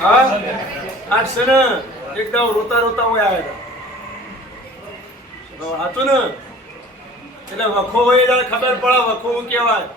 હા આજ છે ને એકદમ રોતા રોતા હોય આવ્યા હતું ને એટલે વખો હોય એટલે ખબર પડે વખો કેવાય.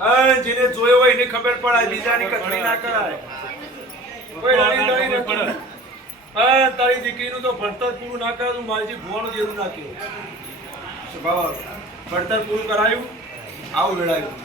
હા જેને જોયો હોય એને ખબર પડે, બીજાની કથળી ના કરાય. કોઈ રડી રડી ન પડે. હા તારી દીકરીનું તો ભણતર પૂરું ના કરાયું, મારી ભુવાનું જેવું નાખ્યું. સ્વભાવ ભણતર પૂરું કરાયું, આવું વેળાયું.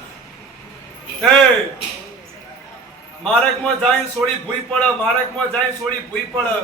મારકમાં જઈને સોળી ભૂઈ પડે, મારકમાં જઈને સોળી ભૂઈ પડે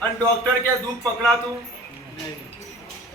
અને ડોક્ટર કે દુઃખ પકડાતું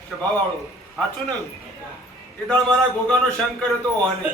સ્વભાવ વાળો સાચું ને. એ દાળ મારા ગોગાનો શંખ કર્યો તો હોને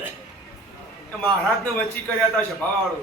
મહારાજને વચ્ચી કર્યા હતા સ્વભાવ વાળો.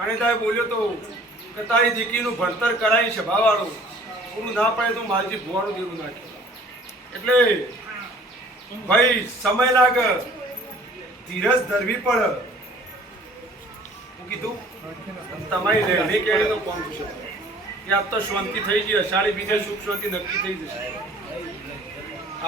અને તારે બોલ્યો તો કે તારી દીકરીનું ભણતર કરાવી સ્વભાવ વાળો, પૂરું ના પડે તો માલજી ભુવાનું દેવું નાખ્યું. એટલે ભાઈ સમય લાગે, ધીરજ ધરવી પડે. હું કીધું તમારી રહેણી કેળી નો કોમ છે કે આજ તો શાંતિ થઈ ગઈ, અષાઢી બીજે સુખ શાંતિ નક્કી થઈ જશે.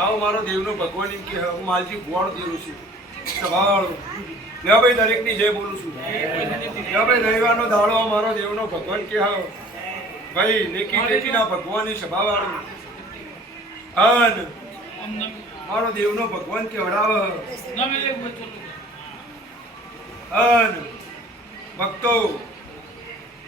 આવો મારો દેવનો ભગવાન એમ કે હું માલજી ભુવાળો દેવું છું સ્વભાવવાળો. લ્યો ભાઈ દરેકની જય બોલું છું. લ્યો ભાઈ રવિવારનો દાડો મારો દેવનો ભગવાન કે ભાઈ નેકી નેકીના ભગવાન સ્વભાવવાળો. અન મારો દેવનો ભગવાન કે વડાવ અન ભક્તો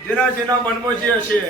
જેના જેના મનમાં જે હશે,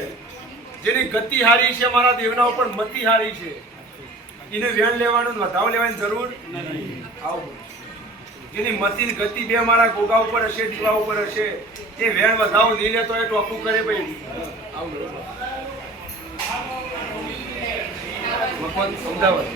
જેની ગતિ હારી છે મારા દેવના ઉપર મતિ હારી છે, એને વેણ લેવાનું વધાવ લેવાની જરૂર નહીં. આવું જેની મતિની ગતિ બે મારા ગોગા ઉપર હશે, દીવા ઉપર હશે, એ વેણ વધાવ નહીં લેતો એ ટોપું કરે ભાઈ. આવું મકવાન અમદાવાદ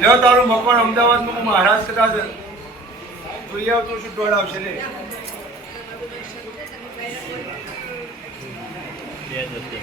લ્યો તારું મકવાન અમદાવાદમાં હું મહારાજ કદાચ જોઈ આવતો છું, દોડ આવશે ને.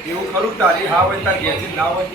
એવું ખરું તારી હા હોય તાર ઘેરથી ના હોય.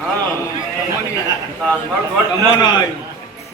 હા મારો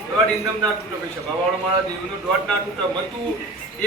દોઢ ઇન્દમ ના તૂટે ભાઈ સભાવાળો મારા દેવનો દોઢ ના તૂટે. બધું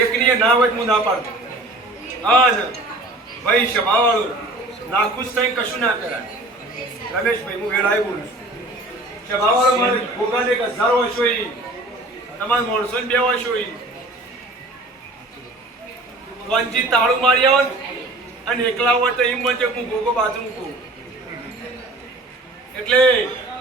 એકની ના હોય હું ના પાડતો. હા ભાઈ સભાવાળો નાખુશ થઈ કશું ના કરાય. રમેશભાઈ હું વેળાએ બોલું છું. સભાવાળો મારે ભોગાને 1000 વર્ષ હોય, તમારે 902 વર્ષ હોય. વનજી તાળું મારી આવો અને એકલા હોય તો એમ બનશે હું ગોગો બાજુ મૂકું. એટલે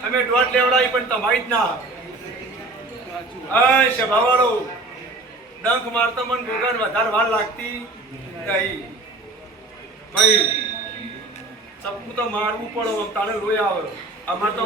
અમે દોઢ લેવડાવી પણ તમારી જ ના. હા સભાવાળો ડંખ મારતો મને ગોગાને વધારે વાર લાગતી નહીં. ભાઈ ચપ્પુ તો મારવું પડે, તારે લોહી આવે. અમારે તો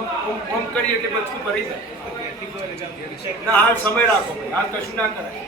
ફોન કરીએ એટલે બચકું ભરી જાય. ના હાલ સમય રાખો ભાઈ, હાલ કશું ના કરાય.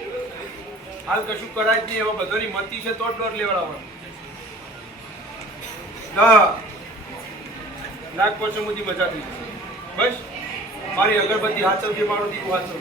હાલ કશું કરાય જ નહીં. હવે બધાની મતી છે તો જ દોઢ લેવડાવવાનું. નાગ પંચમુથી મજા થઈ બસ. મારી અગરબત્તી હાચવજે, મારો દીવો હાચવ.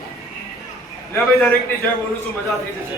લે ભાઈ દરેકની જય બોલું છું, મજા થઈ જશે.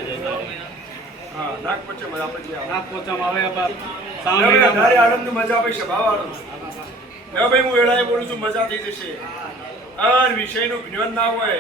હા નાગ પંચમ આપણે નાગ પંચમ આવે વધારે આનંદ મજા આવે છે ભાવાળો. લે ભાઈ હું વેળાએ બોલું છું, મજા થઈ જશે. આ વિષયનું જ્ઞાન ના હોય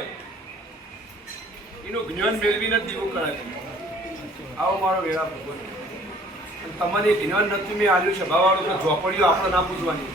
એનું જ્ઞાન મેળવીને જ દીવો કરાય. આવો મારો વેળા ભગવાન. તમને જ્ઞાન નથી મેં આવ્યું છે ભાવાળો કે ઝોપડીઓ આપણે ના પૂછવાની.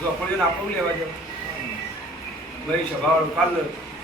ઝોપડીઓને આપણું લેવા જાવ ભાઈ સભાવાળો. કાલ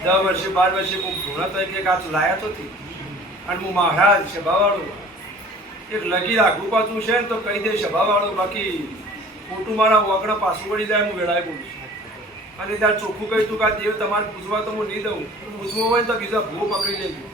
10 વર્ષે 12 વર્ષે હું ધોણા તો એક આ લાયા તો હતી અને હું મહારાજ સભાવાળો એક લગી રાખું પાછું છે ને તો કહી દે સભાવાળો. બાકી ખોટું મારા વગડા પાછું વળી જાય. હું વેળાએ બોલું છું અને ત્યાં ચોખ્ખું કહી તું કે દેવ તમારે પૂછવા તો હું નહીં દઉં. પૂછવું હોય ને તો બીજા ભૂ પકડી લેજો.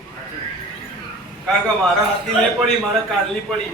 કારણ કે મારા હાથની નહીં પડી, મારા કાલની પડી.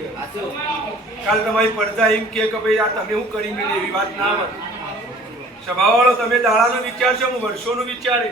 કાલ તમારી પડતા એમ કે ભાઈ આ તમે હું કરી મેળવી એવી વાત ના આવે. સભાવાળો તમે દાડાનો વિચારશો, હું વર્ષોનું વિચારે.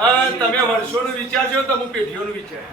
હા તમે વર્ષોનું વિચારશો તો હું પેઢીઓનું વિચાર.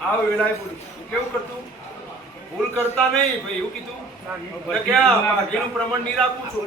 આવો વેળાએ બોલું કેવું કરતું ભૂલ કરતા નહીં ભાઈ. એવું કીધું ક્યાં ભાગ્યનું પ્રમાણ નહીં રાખવું છું.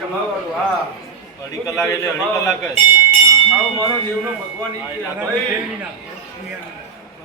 સભાવાળો હા અઢી કલાક એટલે અઢી કલાક જ. આવો મારો દેવનો ભગવાન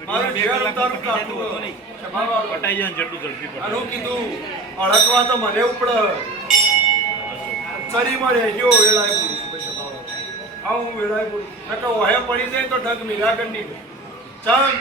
મારું જીવન ઉતારું કાઢતું પટાઈ જાય જેટલું ઝડપી પડે. આનું કીધું અડકવા તો મને ઉપડે ચરીમાં રહેજો. વેળાએ બોલું છું ભાઈ સભાવાળો. આવું હું વેળાએ બોલું નકર ઓહે પડી જાય તો ઢગ મિલાગર નહીં. ચમ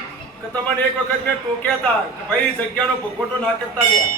કે તમને એક વખત મેં ટોક્યા હતા કે ભાઈ જગ્યાનો ભોગવટો ના કરતા રહ્યા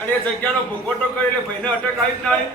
અને એ જગ્યાનો ભોગવટો કરી એટલે ભાઈને અટક આવી જ ના આવી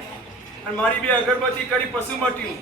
અને મારી બે અગરબત્તી કરી પશુ મટ્યું.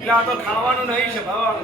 એટલે આ તો ખાવાનું નહીં છે ભાવ.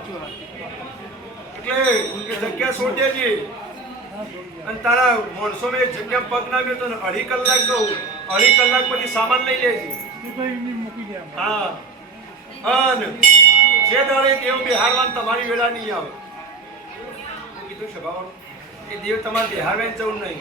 એટલે એટલે એ જગ્યા છોડ દેજે અને તારા માણસો મેં એક જગ્યા પગ નાખ્યો તો 2.5 કલાક દઉં 2.5 કલાક પછી સામાન લઈ લેજે હા અને જે દાડે દેવ બિહારવાન તમારી વેળા નહીં આવે હું કીધું છે બાબા એ દેવ તમારે બિહારવાન જવું નહીં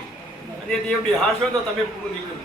અને એ દેવ બિહારશો તો તમે પૂરું નીકળ્યું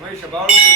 ભાઈ સભાવાળું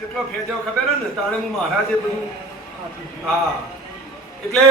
કેટલો ફેરજાવ ખબર હે ને તાણે હું મહારાજે બધું હા એટલે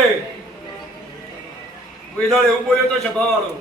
હું એ દાડે એવું બોલ્યો તો સભાવાળો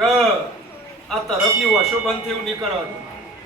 કે આ તરફની વોશો બંધ થયું નહીં કરવાનું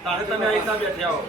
તારે તમે અહીં ત્યાં બેઠ્યા હો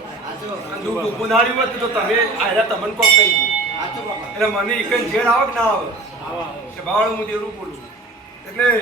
અને દુઃખ ઊભું ના રહ્યું હોત તો તમે આયરા તમને કોક કહી દીધું એટલે મને એક ઝેર આવે કે ના આવે સભાવાળો હું દેવું બોલું એટલે એ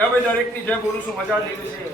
ભાઈ દરેકની જે બોલું છું મજા લઈ છે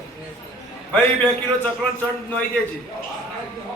ભાઈ 2 કિલો ચકરણ ચંદ નોઈ દેજે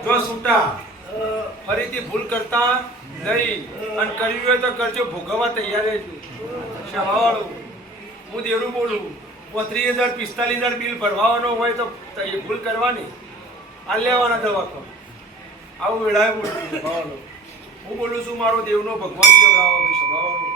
જો છૂટા ફરીથી ભૂલ કરતા નહીં અને કરવી હોય તો કરજો ભોગવવા તૈયાર રહેજો સભાવાળો હું દેવું બોલું 35,000 45,000 બિલ ભરવાનો હોય તો એ ભૂલ કરવાની આ લેવાના દવાખાના આવું વેળાએ બોલું સભાવાળો હું બોલું છું મારો દેવનો ભગવાન કેવડાવો ભાઈ સભાવાળો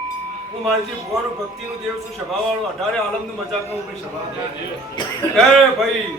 હું મારી ભગવાનનું ભક્તિનું દેવ છું સભાવાળો 18 આલમનું મજાક કહું ભાઈ સભાવાળો હે ભાઈ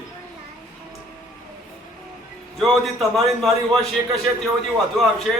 જો દી તમારી મારી વશ એક હશે તેઓ દી વધુ આવશે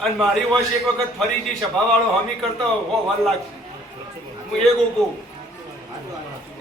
અને મારી વશ એક વખત ફરીથી સભાવાળો હમી કરતો હો વાર લાગશે હું એ કહું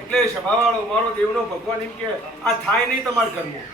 એટલે સભાવાળો મારો દેવનો ભગવાન એમ કે આ થાય નહીં તમારા ઘરમાં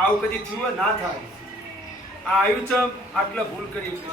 આવું કદી થયું ના થાય આ આવ્યું છે આટલે ભૂલ કરી છે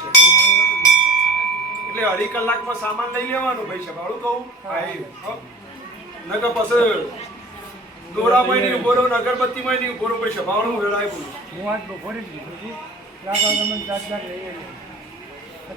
એટલે 2.5 કલાકમાં સામાન લઈ લેવાનું ભાઈ સભાવાળું કહું નકર પછી દોરામાં નહીં ઉભો રહો અગરબત્તીમાં નહીં ઉભો રહો ભાઈ સભાવાળું વેળાએ બોલું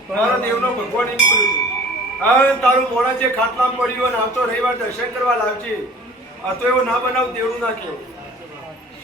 મારા દેવનો ભગવાન એમ કહ્યું હવે તારું મોડા જે ખાટલામાં પડ્યું અને આવતો રવિવાર દર્શન કરવા લાવજે આ તો એવો ના બનાવ દેવનું ના કહેવું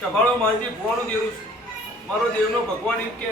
સભાળો મારી ભુવાનું દેવું મારો દેવનો ભગવાન એમ કે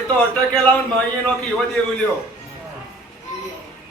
એ તો અટકે લાવ માઈએ નોખી એવો દેવ લ્યો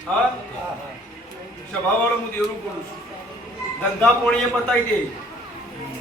હા સભાવાળો હું દેવનું બોલું છું ધંધા પોણીએ પતાવી દે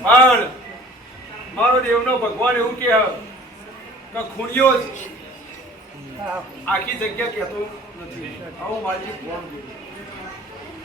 પણ મારો દેવનો ભગવાન એવું કે ખૂણ્યો જ આખી જગ્યા કહેતો નથી આવું મારી ભગવાન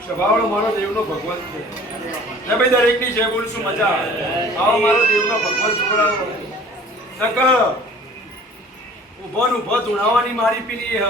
સભાવાળો મારો દેવનો ભગવાન છે ને ભાઈ દરેકની જય બોલું છું મજા આવો મારો દેવનો ભગવાન છોકરાઓ નક ઉભો ઉભો ધૂણાવાની મારી પીલી હ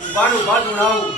ઉભા ધૂણાવું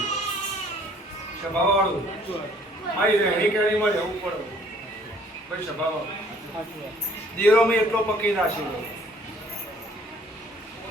સભાવાળો મારી રહેણી કેણીમાં રહેવું પડે ભાઈ સભાવાળો દેવોમાં એટલો પકી રાખેલો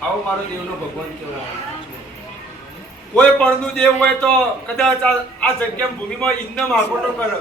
આવો મારો દેવનો ભગવાન કહેવાય કોઈ પરનું દેવ હોય તો કદાચ આ જગ્યા ભૂમિમાં ઇન્દમ આગોટો કરે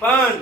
પણ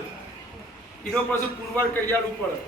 એનો પછી પુરવાર કરી આલવું પડે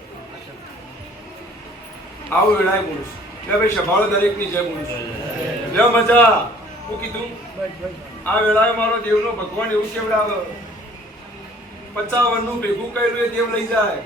આવું વેળાએ બોલું એટલે ભાઈ સભાળો દરેકની જય બોલું લે મજા હું કીધું આ વેળાએ મારો દેવનો ભગવાન એવું કેવડાવે 50 વર્ષનું ભેગું કર્યું એ દેવ લઈ જાય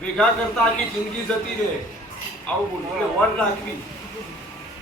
ભેગા કરતા આખી જિંદગી જતી રહે આવું બોલું એટલે વન રાખવી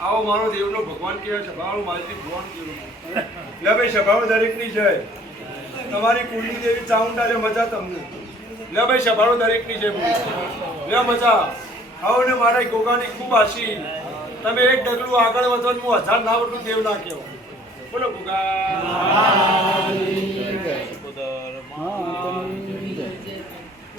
આવો મારો દેવનો ભગવાન કહેવાય સભાવાળો મારી ભગવાન કેવું એટલે ભાઈ સભાવાળો દરેકની જય તમારી કુળની દેવી ચાઉંડા લે મજા તમને લે ભાઈ સભાવાળો દરેકની જય બોલું લે મજા આવો ને મારા ગોગાની ખૂબ આશી તમે એક ડગલું આગળ વધો હું 1000 ના વટલું દેવ ના કહેવાય બોલો ગોગા